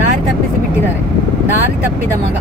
ದಾರಿ ತಪ್ಪಿಸಿ ಬಿಟ್ಟಿದ್ದಾರೆ. ದಾರಿ ತಪ್ಪಿದ ಮಗ.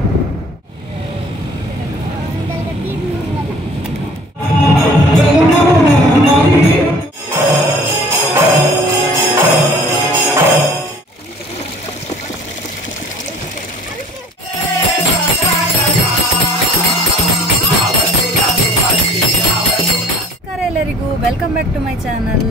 ಎಲ್ಲರಿಗೂ welcome back to my channel.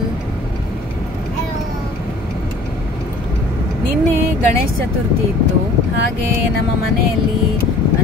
ನಿನ್ನೆ ಗಣೇಶ ಚತುರ್ಥಿ ಇತ್ತು. ಹಾಗೆ ನಮ್ಮ ಮನೆಯಲ್ಲಿ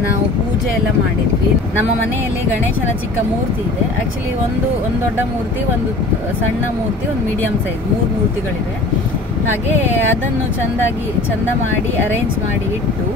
ನಾವು ಪೂಜೆ ಎಲ್ಲ ಮಾಡಿದ್ವಿ. ನಮ್ಮ ಮನೆಯಲ್ಲಿ ಗಣೇಶನ ಚಿಕ್ಕ ಮೂರ್ತಿ ಇದೆ. ಆಕ್ಚುಲಿ ಒಂದು ದೊಡ್ಡ ಮೂರ್ತಿ, ಒಂದು ಸಣ್ಣ ಮೂರ್ತಿ, ಒಂದು ಮೀಡಿಯಂ ಸೈಜ್, 3 ಮೂರ್ತಿಗಳಿವೆ. ಹಾಗೆ ಅದನ್ನು ಚಂದ ಮಾಡಿ ಅರೇಂಜ್ ಮಾಡಿ ಇಟ್ಟು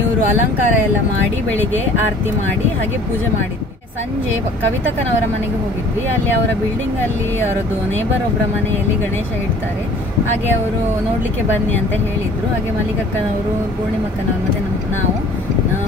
ಇವರು ಅಲಂಕಾರ ಎಲ್ಲ ಮಾಡಿ ಬೆಳಿಗ್ಗೆ ಆರತಿ ಮಾಡಿ ಹಾಗೆ ಪೂಜೆ ಮಾಡಿದ್ವಿ. ಸಂಜೆ ಕವಿತಕ್ಕನವರ ಮನೆಗೆ ಹೋಗಿದ್ವಿ. ಅಲ್ಲಿ ಅವರ ಬಿಲ್ಡಿಂಗ್ ಅಲ್ಲಿ ಅವರದ್ದು ನೇಬರ್ ಒಬ್ಬರ ಮನೆಯಲ್ಲಿ ಗಣೇಶ ಇಡ್ತಾರೆ. ಹಾಗೆ ಅವರು ನೋಡ್ಲಿಕ್ಕೆ ಬನ್ನಿ ಅಂತ ಹೇಳಿದ್ರು. ಹಾಗೆ ಮಲ್ಲಿಕಕ್ಕನವರು, ಪೂರ್ಣಿಮಕ್ಕನವರು ಮತ್ತೆ ನಾವು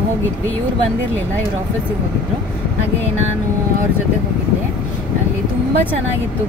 ಹೋಗಿದ್ವಿ. ಇವ್ರು ಬಂದಿರಲಿಲ್ಲ, ಇವ್ರು ಆಫೀಸಿಗೆ ಹೋಗಿದ್ರು. ಹಾಗೆ ನಾನು ಅವ್ರ ಜೊತೆ ಹೋಗಿದ್ದೆ. ಅಲ್ಲಿ ತುಂಬ ಚೆನ್ನಾಗಿತ್ತು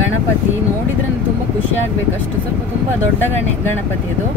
ಗಣಪತಿ. ನೋಡಿದ್ರೆ ತುಂಬ ಖುಷಿ ಆಗ್ಬೇಕು ಅಷ್ಟು. ತುಂಬ ದೊಡ್ಡ ಗಣಪತಿ ಅದು.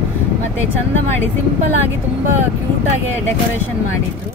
ಮತ್ತೆ ಚಂದ ಮಾಡಿ ಸಿಂಪಲ್ ಆಗಿ ತುಂಬ ಕ್ಯೂಟ್ ಆಗಿ ಡೆಕೋರೇಷನ್ ಮಾಡಿದ್ರು.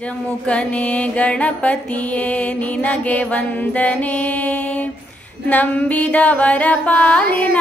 ಜಮುಕನೆ ಗಣಪತಿಯೇ ನಿನಗೆ ವಂದನೆ, ನಂಬಿದವರ ಪಾಲಿನ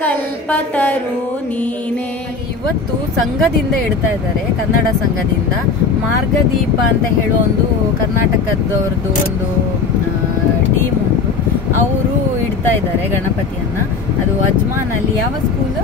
ಕಲ್ಪತರು ನೀನೆ. ಇವತ್ತು ಸಂಘದಿಂದ ಇಡ್ತಾ ಇದ್ದಾರೆ, ಕನ್ನಡ ಸಂಘದಿಂದ. ಮಾರ್ಗದೀಪ ಅಂತ ಹೇಳುವ ಒಂದು ಕರ್ನಾಟಕದವ್ರದ್ದು ಒಂದು ಟೀಮ್ ಉಂಟು. ಅವರು ಇಡ್ತಾ ಇದ್ದಾರೆ ಗಣಪತಿಯನ್ನ. ಅದು ಅಜ್ಮಾನ್ ಅಲ್ಲಿ. ಯಾವ ಸ್ಕೂಲ್?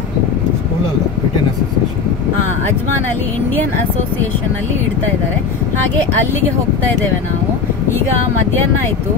ಅಜ್ಮಾನ್ ಅಲ್ಲಿ ಇಂಡಿಯನ್ ಅಸೋಸಿಯೇಷನ್ ಅಲ್ಲಿ ಇಡ್ತಾ ಇದ್ದಾರೆ. ಹಾಗೆ ಅಲ್ಲಿಗೆ ಹೋಗ್ತಾ ಇದ್ದೇವೆ ನಾವು. ಈಗ ಮಧ್ಯಾಹ್ನ ಆಯ್ತು,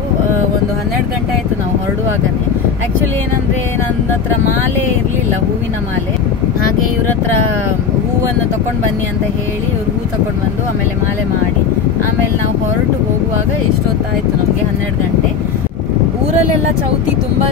ಒಂದು 12 ಗಂಟೆ ಆಯ್ತು ನಾವು ಹೊರಡುವಾಗನೇ. ಆಕ್ಚುಲಿ ಏನಂದ್ರೆ ನನ್ನ ಹತ್ರ ಮಾಲೆ ಇರ್ಲಿಲ್ಲ, ಹೂವಿನ ಮಾಲೆ. ಹಾಗೆ ಇವ್ರ ಹತ್ರ ಹೂವನ್ನು ತಕೊಂಡ್ ಬನ್ನಿ ಅಂತ ಹೇಳಿ ಇವ್ರು ಹೂ ತಕೊಂಡ್ ಬಂದು ಆಮೇಲೆ ಮಾಲೆ ಮಾಡಿ ಆಮೇಲೆ ನಾವು ಹೊರಟು ಹೋಗುವಾಗ ಇಷ್ಟೊತ್ತಾಯ್ತು ನಮ್ಗೆ, 12 ಗಂಟೆ. ಊರಲ್ಲೆಲ್ಲ ಚೌತಿ ತುಂಬಾ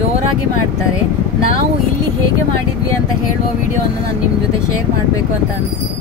ಜೋರಾಗಿ ಮಾಡ್ತಾರೆ. ನಾವು ಇಲ್ಲಿ ಹೇಗೆ ಮಾಡಿದ್ವಿ ಅಂತ ಹೇಳುವ ವಿಡಿಯೋವನ್ನು ನಾನು ನಿಮ್ ಜೊತೆ ಶೇರ್ ಮಾಡ್ಬೇಕು ಅಂತ ಅನಿಸ್ತು.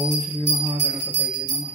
ಓಂ ಶ್ರೀ ಮಹಾಗಣಪತಯೇ ನಮಃ.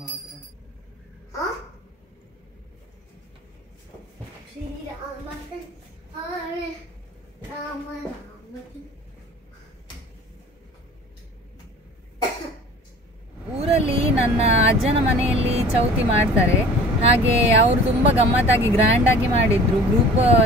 ಊರಲ್ಲಿ ನನ್ನ ಅಜ್ಜನ ಮನೆಯಲ್ಲಿ ಚೌತಿ ಮಾಡ್ತಾರೆ. ಹಾಗೆ ಅವರು ತುಂಬಾ ಗಮ್ಮತ್ತಾಗಿ ಗ್ರ್ಯಾಂಡ್ ಆಗಿ ಮಾಡಿದ್ರು.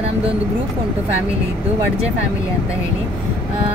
ನಮ್ದೊಂದು ಗ್ರೂಪ್ ಉಂಟು ಫ್ಯಾಮಿಲಿ ಇದ್ದು, ವಡ್ಜೆ ಫ್ಯಾಮಿಲಿ ಅಂತ ಹೇಳಿ.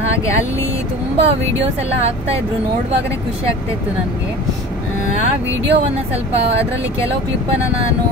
ಹಾಗೆ ಅಲ್ಲಿ ತುಂಬಾ ವಿಡಿಯೋಸ್ ಎಲ್ಲ ಹಾಕ್ತಾ ಇದ್ರು. ನೋಡುವಾಗನೇ ಖುಷಿ ಆಗ್ತಾ ಇತ್ತು ನನಗೆ. ಆ ವಿಡಿಯೋವನ್ನ ಸ್ವಲ್ಪ, ಅದರಲ್ಲಿ ಕೆಲವು ಕ್ಲಿಪ್ಪನ್ನು ನಾನು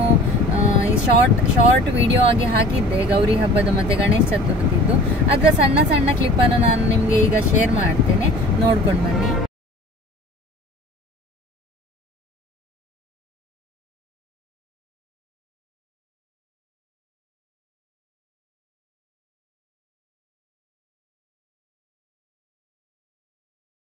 ಶಾರ್ಟ್ ವಿಡಿಯೋ ಆಗಿ ಹಾಕಿದ್ದೆ, ಗೌರಿ ಹಬ್ಬದ ಮತ್ತೆ ಗಣೇಶ ಚತುರ್ಥಿದ್ದು. ಅದರ ಸಣ್ಣ ಸಣ್ಣ ಕ್ಲಿಪ್ಪನ್ನು ನಾನು ನಿಮ್ಗೆ ಈಗ ಶೇರ್ ಮಾಡ್ತೇನೆ, ನೋಡ್ಕೊಂಡು ಬನ್ನಿ.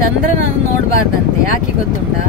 ಚಂದ್ರನನ್ನು ನೋಡಬಾರ್ದಂತೆ. ಯಾಕೆ ಗೊತ್ತುಂಟಾ?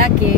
ಯಾಕೆ?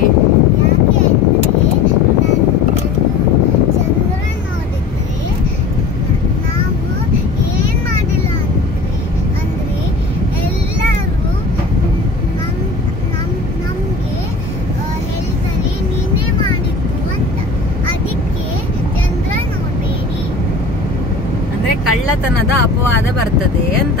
ಕಳ್ಳತನದ ಅಪವಾದ ಬರ್ತದೆ ಅಂತ.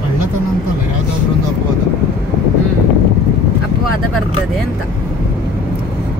ಕಳ್ಳತನ ಅಂತಲ್ಲ, ಯಾವ್ದಾದ್ರು ಒಂದು ಅಪವಾದ ಬರ್ತದೆ ಅಂತ.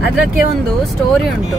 ಅದಕ್ಕೆ ಒಂದು ಸ್ಟೋರಿ ಉಂಟು.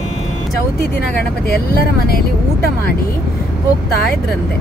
ಚೌತಿ ದಿನ ಗಣಪತಿ ಎಲ್ಲರ ಮನೆಯಲ್ಲಿ ಊಟ ಮಾಡಿ ಹೋಗ್ತಾ ಇದ್ರಂತೆ.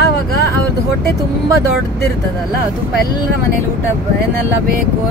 ಆವಾಗ ಅವ್ರದ್ದು ಹೊಟ್ಟೆ ತುಂಬಾ ದೊಡ್ಡದಿರ್ತದಲ್ಲ, ತುಂಬ ಎಲ್ಲರ ಮನೆಯಲ್ಲಿ ಊಟ ಏನೆಲ್ಲ ಬೇಕು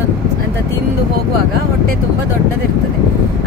ಅಂತ ತಿಂದು ಹೋಗುವಾಗ ಹೊಟ್ಟೆ ತುಂಬಾ ದೊಡ್ಡದಿರ್ತದೆ.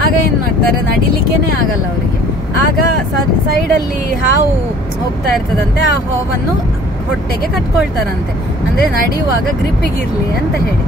ಆಗ ಏನ್ ಮಾಡ್ತಾರೆ, ನಡಿಲಿಕ್ಕೇನೆ ಆಗಲ್ಲ ಅವರಿಗೆ. ಆಗ ಸೈಡಲ್ಲಿ ಹಾವು ಹೋಗ್ತಾ ಇರ್ತದಂತೆ, ಆ ಹಾವನ್ನು ಹೊಟ್ಟೆಗೆ ಕಟ್ಕೊಳ್ತಾರಂತೆ. ಅಂದ್ರೆ ನಡೆಯುವಾಗ ಗ್ರಿಪ್ಪಿಗಿರ್ಲಿ ಅಂತ ಹೇಳಿ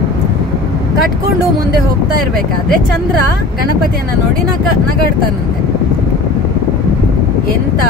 ಕಟ್ಕೊಂಡು ಮುಂದೆ ಹೋಗ್ತಾ ಇರ್ಬೇಕಾದ್ರೆ ಚಂದ್ರ ಗಣಪತಿಯನ್ನ ನೋಡಿ ನಗಾಡ್ತಾನಂತೆ. ಎಂತ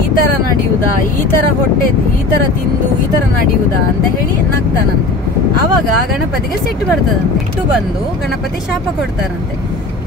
ಈ ತರ ನಡೆಯುವುದಾ, ಈ ತರ ಹೊಟ್ಟೆ ಈ ತರ ತಿಂದು ಈ ತರ ನಡೆಯುವುದಾ ಅಂತ ಹೇಳಿ ನಗ್ತಾನಂತೆ. ಆವಾಗ ಗಣಪತಿಗೆ ಸಿಟ್ಟು ಬರ್ತದಂತೆ. ಸಿಟ್ಟು ಬಂದು ಗಣಪತಿ ಶಾಪ ಕೊಡ್ತಾರಂತೆ.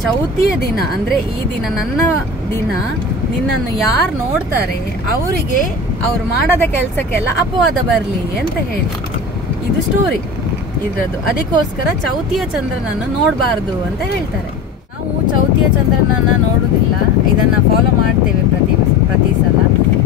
ಚೌತಿಯ ದಿನ ಅಂದ್ರೆ ಈ ದಿನ ನನ್ನ ದಿನ, ನಿನ್ನನ್ನು ಯಾರು ನೋಡ್ತಾರೆ ಅವರಿಗೆ ಅವ್ರು ಮಾಡದ ಕೆಲ್ಸಕ್ಕೆಲ್ಲ ಅಪವಾದ ಬರ್ಲಿ ಅಂತ ಹೇಳಿ. ಇದು ಸ್ಟೋರಿ ಇದ್ರದ್ದು. ಅದಕ್ಕೋಸ್ಕರ ಚೌತಿಯ ಚಂದ್ರನನ್ನು ನೋಡಬಾರ್ದು ಅಂತ ಹೇಳ್ತಾರೆ. ನಾವು ಚೌತಿಯ ಚಂದ್ರನನ್ನ ನೋಡುದಿಲ್ಲ, ಇದನ್ನ ಫಾಲೋ ಮಾಡ್ತೇವೆ ಪ್ರತಿ ಸಲ.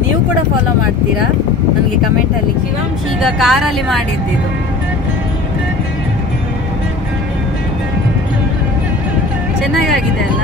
ನೀವು ಕೂಡ ಫಾಲೋ ಮಾಡ್ತೀರಾ? ನನಗೆ ಕಮೆಂಟ್ ಅಲ್ಲಿ. ಶಿವಾಂಶ್ ಈಗ ಕಾರಲ್ಲಿ ಮಾಡಿದ್ದಿದ್ದು. ಚೆನ್ನಾಗಿದೆ ಅಲ್ಲ?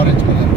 ಆರೆಂಜ್ ಕಲರ್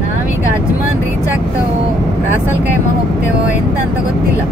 ನಾವೀಗ ಅಜ್ಮಾನ್ ರೀಚ್ ಆಗ್ತಾವೋ ರಾಸಲ್ ಕೈಮಾ ಹೋಗ್ತೇವೋ ಎಂತ ಅಂತ ಗೊತ್ತಿಲ್ಲ.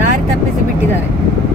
ದಾರಿ ತಪ್ಪಿಸಿ ಬಿಟ್ಟಿದ್ದಾರೆ.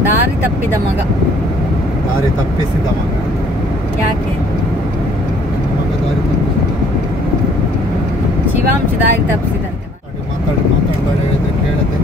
ದಾರಿ ತಪ್ಪಿದ ಮಗ. ದಾರಿ ತಪ್ಪಿಸಿದ ಮಗ. ಯಾಕೆ? ಮಗ ದಾರಿ ತಪ್ಪಿಸಿದ. ಶಿವಾಂಶ ದಾರಿ ತಪ್ಪಿಸಿದಂತೆ. ಮಾತಾಡಬೇಡ ಹೇಳಿದ್ರೆ ಕೇಳದೆ.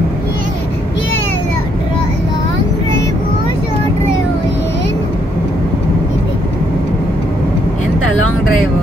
ಎಂತ ಲಾಂಗ್ ಡ್ರೈವ್?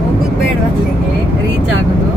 ಹೋಗುದು ಬೇಡ, ಅಲ್ಲಿಗೆ ರೀಚ್ ಆಗುದು.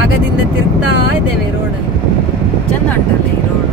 ಆಗದಿಂದ ತಿರುಗ್ತಾ ಇದ್ದೇವೆ ರೋಡಲ್ಲಿ. ಚಂದ ಉಂಟಲ್ಲ ಈ ರೋಡ್.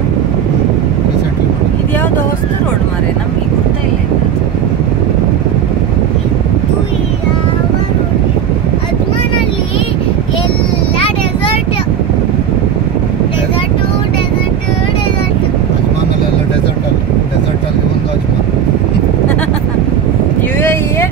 ಇದು ಯಾವ್ದೋ ಹೊಸ ರೋಡ್ ಮಾರೆ, ನಮ್ಗೆ ಗೊತ್ತಾ ಇಲ್ಲ.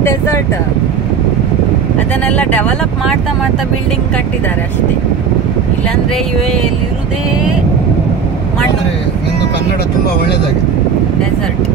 ಡೆಸರ್ಟ್ ಅದನ್ನೆಲ್ಲ ಡೆವಲಪ್ ಮಾಡ್ತಾ ಮಾಡ್ತಾ ಬಿಲ್ಡಿಂಗ್ ಕಟ್ಟಿದ್ದಾರೆ ಅಷ್ಟೇ. ಇಲ್ಲಾಂದ್ರೆ ಯುಎಇಯಲ್ಲಿ ಇರುವುದೇ ಮಣ್ಣು. ಕನ್ನಡ ತುಂಬಾ ಒಳ್ಳೆದಾಗಿದೆ. ಡೆಸರ್ಟ್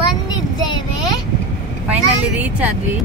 ಬಂದಿದ್ದೇವೆ, ಫೈನಲಿ ರೀಚ್ ಆದ್ವಿ.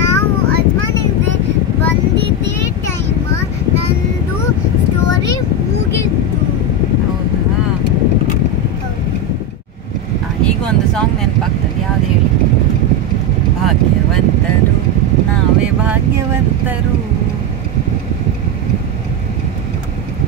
ನಾವು ಅಜ್ಮಾನಿಗೆ ಬಂದಿದ್ದೇ ಟೈಮ್ ನಂದು ಸ್ಟೋರಿ ಮುಗಿತು. ಹೌದಾ? ಈಗ ಒಂದು ಸಾಂಗ್ ನೆನಪಾಗ್ತದೆ. ಯಾವ್ದು ಹೇಳಿ? ಭಾಗ್ಯವಂತರು ನಾವೇ ಭಾಗ್ಯವಂತರು.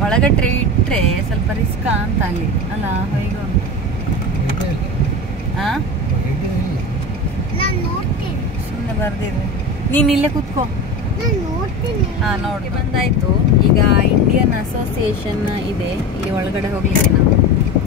ಒಳಗಟ್ರೆ ಇಟ್ರೆ ಸ್ವಲ್ಪ ರಿಸ್ಕ್ ಅಂತ ಅಲ್ಲಿ ಅಲ್ಲ. ಹೇಗೆ ಉಂಟು? ನಾನು ನೋಡ್ತೇನೆ. ಸುಮ್ಮನೆ ಬರ್ದಿದೆ. ನೀನ್ ಇಲ್ಲೇ ಕುತ್ಕೋ. ನಾನು ನೋಡ್ತೀನಿ. ನೋಡಿ ಬಂದಾಯ್ತು. ಈಗ ಇಂಡಿಯನ್ ಅಸೋಸಿಯೇಷನ್ ಇದೆ ಇಲ್ಲಿ ಒಳಗಡೆ ಹೋಗ್ಲಿಕ್ಕೆ. ನಾವು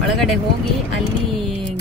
ಒಳಗಡೆ ಹೋಗಿ ಅಲ್ಲಿ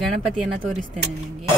ಗಣಪತಿಯನ್ನ ತೋರಿಸ್ತೇನೆ ನಿಮಗೆ.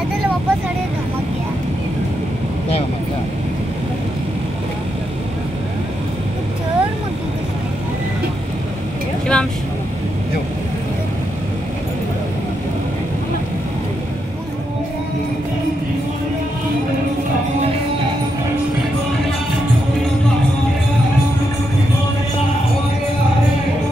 ಅದೆಲ್ಲ ವಾಪಸ್ ಹೊಡೆಯೋದು ಮಧ್ಯ.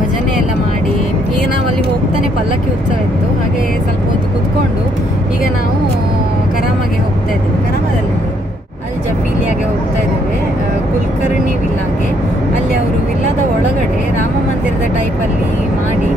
ಭಜನೆ ಎಲ್ಲ ಮಾಡಿ ಈಗ ನಾವು ಅಲ್ಲಿ ಹೋಗ್ತಾನೆ ಪಲ್ಲಕ್ಕಿ ಉತ್ಸವ ಇತ್ತು. ಹಾಗೆ ಸ್ವಲ್ಪ ಹೊತ್ತು ಕುತ್ಕೊಂಡು ಈಗ ನಾವು ಕರಾಮಗೆ ಹೋಗ್ತಾ ಇದ್ದೀವಿ. ಕರಾಮದಲ್ಲಿ ಅಲ್ಲಿ ಜಫೀಲಿಯಾಗೆ ಹೋಗ್ತಾ ಇದ್ದೇವೆ, ಕುಲಕರ್ಣಿ ವಿಲ್ಲಾಗೆ. ಅಲ್ಲಿ ಅವರು ವಿಲ್ಲಾದ ಒಳಗಡೆ ರಾಮ ಮಂದಿರದ ಟೈಪಲ್ಲಿ ಮಾಡಿ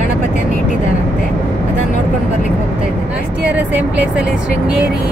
ಗಣಪತಿಯನ್ನು ಇಟ್ಟಿದ್ದಾರಂತೆ. ಅದನ್ನು ನೋಡ್ಕೊಂಡು ಬರ್ಲಿಕ್ಕೆ ಹೋಗ್ತಾ ಇದ್ದೇನೆ. ಲಾಸ್ಟ್ ಇಯರ್ ಸೇಮ್ ಪ್ಲೇಸಲ್ಲಿ ಶೃಂಗೇರಿ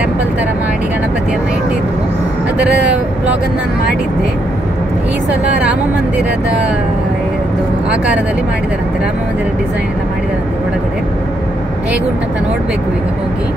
ಟೆಂಪಲ್ ಥರ ಮಾಡಿ ಗಣಪತಿಯನ್ನು ಇಟ್ಟಿದ್ರು. ಅದರ ವ್ಲಾಗನ್ನು ನಾನು ಮಾಡಿದ್ದೆ. ಈ ಸಲ ರಾಮ ಮಂದಿರದ ಆಕಾರದಲ್ಲಿ ಮಾಡಿದಾರಂತೆ, ರಾಮ ಮಂದಿರ ಡಿಸೈನ್ ಎಲ್ಲ ಮಾಡಿದಾರಂತೆ ಒಳಗಡೆ. ಹೇಗುಂಟಂತ ನೋಡಬೇಕು ಈಗ ಹೋಗಿ.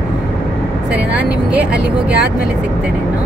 ಸರಿ, ನಾನು ನಿಮಗೆ ಅಲ್ಲಿ ಹೋಗಿ ಆದಮೇಲೆ ಸಿಗ್ತೇನೆ. ಇನ್ನು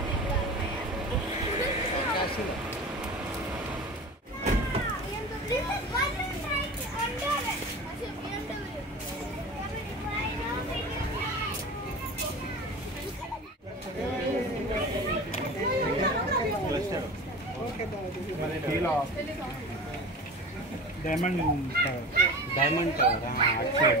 डायमंड टावर हाँ अच्छा एक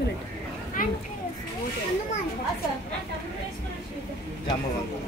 मिनट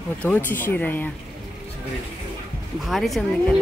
वो तोची शिर है यहाँ भारी चंद के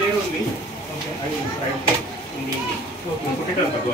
there only. Okay. I will take in the okay. Put it on the go.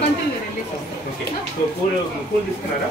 Okay. So pull this camera.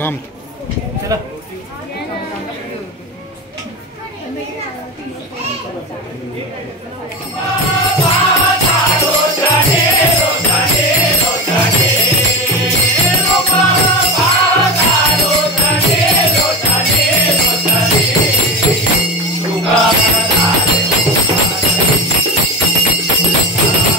Ram चलो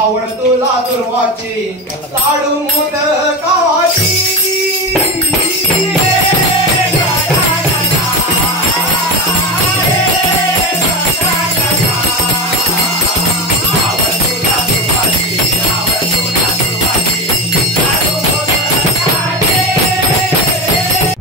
आवड तुला दुर्वाची लाडू मोदकाची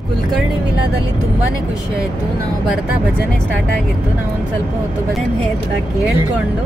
ಕುಲಕರ್ಣಿ ವಿಲಾದಲ್ಲಿ ತುಂಬಾನೇ ಖುಷಿ ಆಯಿತು. ನಾವು ಬರ್ತಾ ಭಜನೆ ಸ್ಟಾರ್ಟ್ ಆಗಿತ್ತು. ನಾವು ಒಂದು ಸ್ವಲ್ಪ ಹೊತ್ತು ಭಜನೆ ಎಲ್ಲ ಕೇಳಿಕೊಂಡು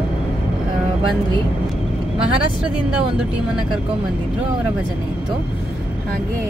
ಬಂದ್ವಿ. ಮಹಾರಾಷ್ಟ್ರದಿಂದ ಒಂದು ಟೀಮನ್ನು ಕರ್ಕೊಂಡ್ಬಂದಿದ್ರು, ಅವರ ಭಜನೆ ಇತ್ತು. ಹಾಗೆ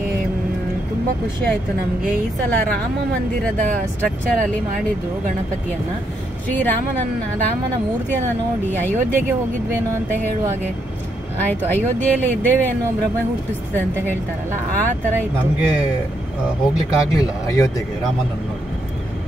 ತುಂಬ ಖುಷಿ ಆಯಿತು ನಮಗೆ. ಈ ಸಲ ರಾಮ ಮಂದಿರದ ಸ್ಟ್ರಕ್ಚರಲ್ಲಿ ಮಾಡಿದ್ರು ಗಣಪತಿಯನ್ನು. ರಾಮನ ಮೂರ್ತಿಯನ್ನು ನೋಡಿ ಅಯೋಧ್ಯೆಗೆ ಹೋಗಿದ್ವೇನೋ ಅಂತ ಹೇಳುವಾಗೆ ಆಯಿತು. ಅಯೋಧ್ಯೆಯಲ್ಲಿ ಇದ್ದೇವೆ ಅನ್ನೋ ಭ್ರಮೆ ಹುಟ್ಟಿಸ್ತದೆ ಅಂತ ಹೇಳ್ತಾರಲ್ಲ, ಆ ಥರ ಇತ್ತು. ನಮಗೆ ಹೋಗ್ಲಿಕ್ಕೆ ಆಗಲಿಲ್ಲ ಅಯೋಧ್ಯೆಗೆ ರಾಮನನ್ನು ನೋಡಿ.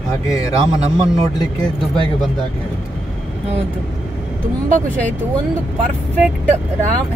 ಹಾಗೆ ರಾಮ ನಮ್ಮನ್ನು ನೋಡಲಿಕ್ಕೆ ದುಬೈಗೆ ಬಂದಾಗಲೇ ಆಯಿತು. ಹೌದು, ತುಂಬ ಖುಷಿ ಆಯಿತು. ಒಂದು ಪರ್ಫೆಕ್ಟ್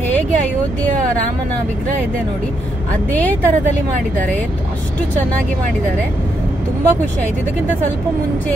ಹೇಗೆ ಅಯೋಧ್ಯೆಯ ರಾಮನ ವಿಗ್ರಹ ಇದೆ ನೋಡಿ, ಅದೇ ಥರದಲ್ಲಿ ಮಾಡಿದ್ದಾರೆ. ಅಷ್ಟು ಚೆನ್ನಾಗಿ ಮಾಡಿದ್ದಾರೆ. ತುಂಬ ಖುಷಿ ಆಯಿತು. ಇದಕ್ಕಿಂತ ಸ್ವಲ್ಪ ಮುಂಚೆ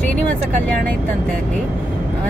ಶ್ರೀನಿವಾಸ ಕಲ್ಯಾಣ ಇತ್ತಂತೆ, ಅಲ್ಲಿ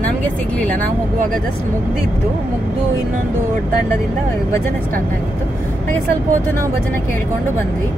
ನಮಗೆ ಸಿಗಲಿಲ್ಲ. ನಾವು ಹೋಗುವಾಗ ಜಸ್ಟ್ ಮುಗ್ದು ಇನ್ನೊಂದು ತಂಡದಿಂದ ಭಜನೆ ಸ್ಟಾರ್ಟ್ ಆಗಿತ್ತು. ಹಾಗೆ ಸ್ವಲ್ಪ ಹೊತ್ತು ನಾವು ಭಜನೆ ಕೇಳಿಕೊಂಡು ಬಂದ್ವಿ.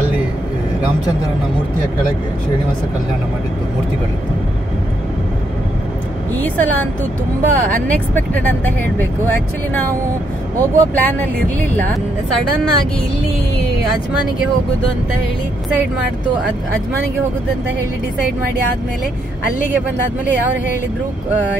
ಅಲ್ಲಿ ರಾಮಚಂದ್ರನ ಮೂರ್ತಿಯ ಕೆಳಗೆ ಶ್ರೀನಿವಾಸ ಕಲ್ಯಾಣ ಮಾಡಿದ್ದು ಮೂರ್ತಿಗಳಿತ್ತು. ಈ ಸಲ ಅಂತೂ ತುಂಬ ಅನ್ಎಕ್ಸ್ಪೆಕ್ಟೆಡ್ ಅಂತ ಹೇಳಬೇಕು. ಆ್ಯಕ್ಚುಲಿ ನಾವು ಹೋಗುವ ಪ್ಲ್ಯಾನಲ್ಲಿ ಇರಲಿಲ್ಲ. ಸಡನ್ ಆಗಿ ಇಲ್ಲಿ ಅಜ್ಮಾನಿಗೆ ಹೋಗೋದು ಅಂತ ಹೇಳಿ ಡಿಸೈಡ್ ಮಾಡಿ ಆದ್ಮೇಲೆ ಅಲ್ಲಿಗೆ ಬಂದಾದ್ಮೇಲೆ ಅವ್ರು ಹೇಳಿದ್ರು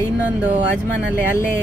ಇನ್ನೊಂದು ಅಜ್ಮಾನಲ್ಲೇ ಅಲ್ಲೇ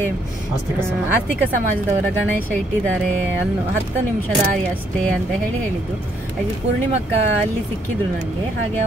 ಆಸ್ತಿಕ ಸಮಾಜದವರ ಗಣೇಶ ಇಟ್ಟಿದ್ದಾರೆ, ಅಲ್ಲಿ 10 ನಿಮಿಷ ದಾರಿ ಅಷ್ಟೇ ಅಂತ ಹೇಳಿದ್ರು. ಹಾಗೆ ಪೂರ್ಣಿಮಕ್ಕ ಅಲ್ಲಿ ಸಿಕ್ಕಿದ್ರು ನನಗೆ. ಹಾಗೆ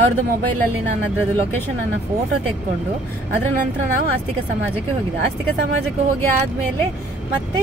ಅವ್ರದ್ದು ಮೊಬೈಲಲ್ಲಿ ನಾನು ಅದರದ್ದು ಲೊಕೇಶನನ್ನು ಫೋಟೋ ತೆಕ್ಕೊಂಡು ಅದರ ನಂತರ ನಾವು ಆಸ್ತಿಕ ಸಮಾಜಕ್ಕೆ ಹೋಗಿದ್ದೆ. ಆಸ್ತಿಕ ಸಮಾಜಕ್ಕೆ ಹೋಗಿ ಆದಮೇಲೆ ಮತ್ತೆ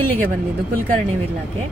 ಇಲ್ಲಿಗೆ ಬಂದಿದ್ದು ಕುಲಕರ್ಣಿ ವಿಲ್ಲಾಗೆ.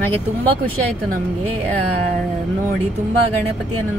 ಹಾಗೆ ತುಂಬ ಖುಷಿ ಆಯಿತು ನಮಗೆ ನೋಡಿ. ತುಂಬ ಗಣಪತಿಯನ್ನು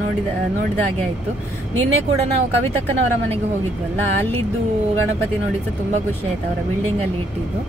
ನೋಡಿದ ಹಾಗೆ ಆಯಿತು. ನಿನ್ನೆ ಕೂಡ ನಾವು ಕವಿತಕ್ಕನವರ ಮನೆಗೆ ಹೋಗಿದ್ವಲ್ಲ, ಅಲ್ಲಿದ್ದು ಗಣಪತಿ ನೋಡಿದ್ದು ತುಂಬ ಖುಷಿ ಆಯಿತು. ಅವರ ಬಿಲ್ಡಿಂಗಲ್ಲಿ ಇಟ್ಟಿದ್ದು.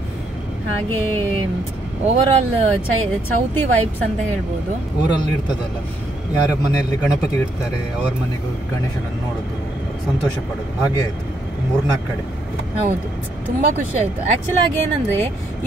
ಹಾಗೆ ಓವರಾಲ್ ಚೌತಿ ವೈಬ್ಸ್ ಅಂತ ಹೇಳ್ಬೋದು. ಊರಲ್ಲಿ ಇರ್ತದಲ್ಲ, ಯಾರ ಮನೆಯಲ್ಲಿ ಗಣಪತಿ ಇಡ್ತಾರೆ ಅವ್ರ ಮನೆಗೂ ಗಣೇಶನನ್ನು ನೋಡೋದು, ಸಂತೋಷ ಪಡೋದು, ಹಾಗೆ ಆಯಿತು 3-4 ಕಡೆ. ಹೌದು, ತುಂಬ ಖುಷಿ ಆಯಿತು. ಆ್ಯಕ್ಚುಲ್ ಆಗಿ ಏನಂದರೆ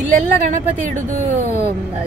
ಇಲ್ಲೆಲ್ಲ ಗಣಪತಿ ಇಡೋದು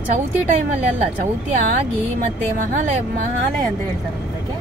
ಚೌತಿ ಟೈಮಲ್ಲಿ ಅಲ್ಲ, ಚೌತಿ ಆಗಿ ಮತ್ತೆ ಮಹಾಲಯ ಅಂತ ಹೇಳ್ತಾರೆ ಅದಕ್ಕೆ,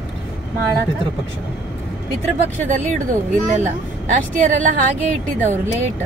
ಪಿತೃಪಕ್ಷದಲ್ಲಿ ಇಡುದು ಇಲ್ಲೆಲ್ಲ. ಲಾಸ್ಟ್ ಇಯರ್ ಎಲ್ಲ ಹಾಗೆ ಇಟ್ಟಿದ್ದವರು ಲೇಟ್.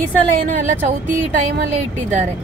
ಈ ಸಲ ಏನೋ ಎಲ್ಲ ಚೌತಿ ಟೈಮಲ್ಲೇ ಇಟ್ಟಿದ್ದಾರೆ.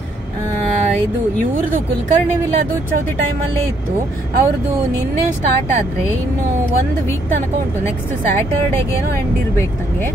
ಇದು ಇವ್ರದ್ದು ಕುಲಕರ್ಣಿ ವಿಲ್ ಅದು ಚೌತಿ ಟೈಮಲ್ಲೇ ಇತ್ತು. ಅವ್ರದ್ದು ನಿನ್ನೆ ಸ್ಟಾರ್ಟ್ ಆದ್ರೆ ಇನ್ನು 1 ವೀಕ್ ತನಕ ಉಂಟು. ನೆಕ್ಸ್ಟ್ ಸ್ಯಾಟರ್ಡೇಗೇನೋ ಎಂಡ್ ಇರ್ಬೇಕು ನಂಗೆ.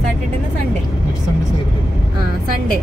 ಸ್ಯಾಟರ್ಡೇನ ಸಂಡೇ.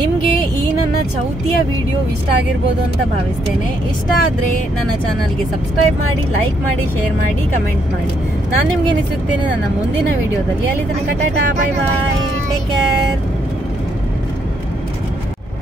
ನಿಮ್ಗೆ ಈ ನನ್ನ ಚೌತಿಯ ವಿಡಿಯೋ ಇಷ್ಟ ಆಗಿರ್ಬೋದು ಅಂತ ಭಾವಿಸ್ತೇನೆ. ಇಷ್ಟ ಆದ್ರೆ ನನ್ನ ಚಾನಲ್ಗೆ ಸಬ್ಸ್ಕ್ರೈಬ್ ಮಾಡಿ, ಲೈಕ್ ಮಾಡಿ, ಶೇರ್ ಮಾಡಿ, ಕಮೆಂಟ್ ಮಾಡಿ. ನಾನು ನಿಮ್ಗೆ ಸಿಗ್ತೇನೆ ನನ್ನ ಮುಂದಿನ ವಿಡಿಯೋದಲ್ಲಿ. ಅಲ್ಲಿ ತನಕ tata, bye bye, take care.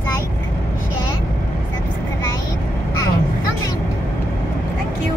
Like, share, subscribe and comment. Thank you.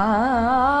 Ah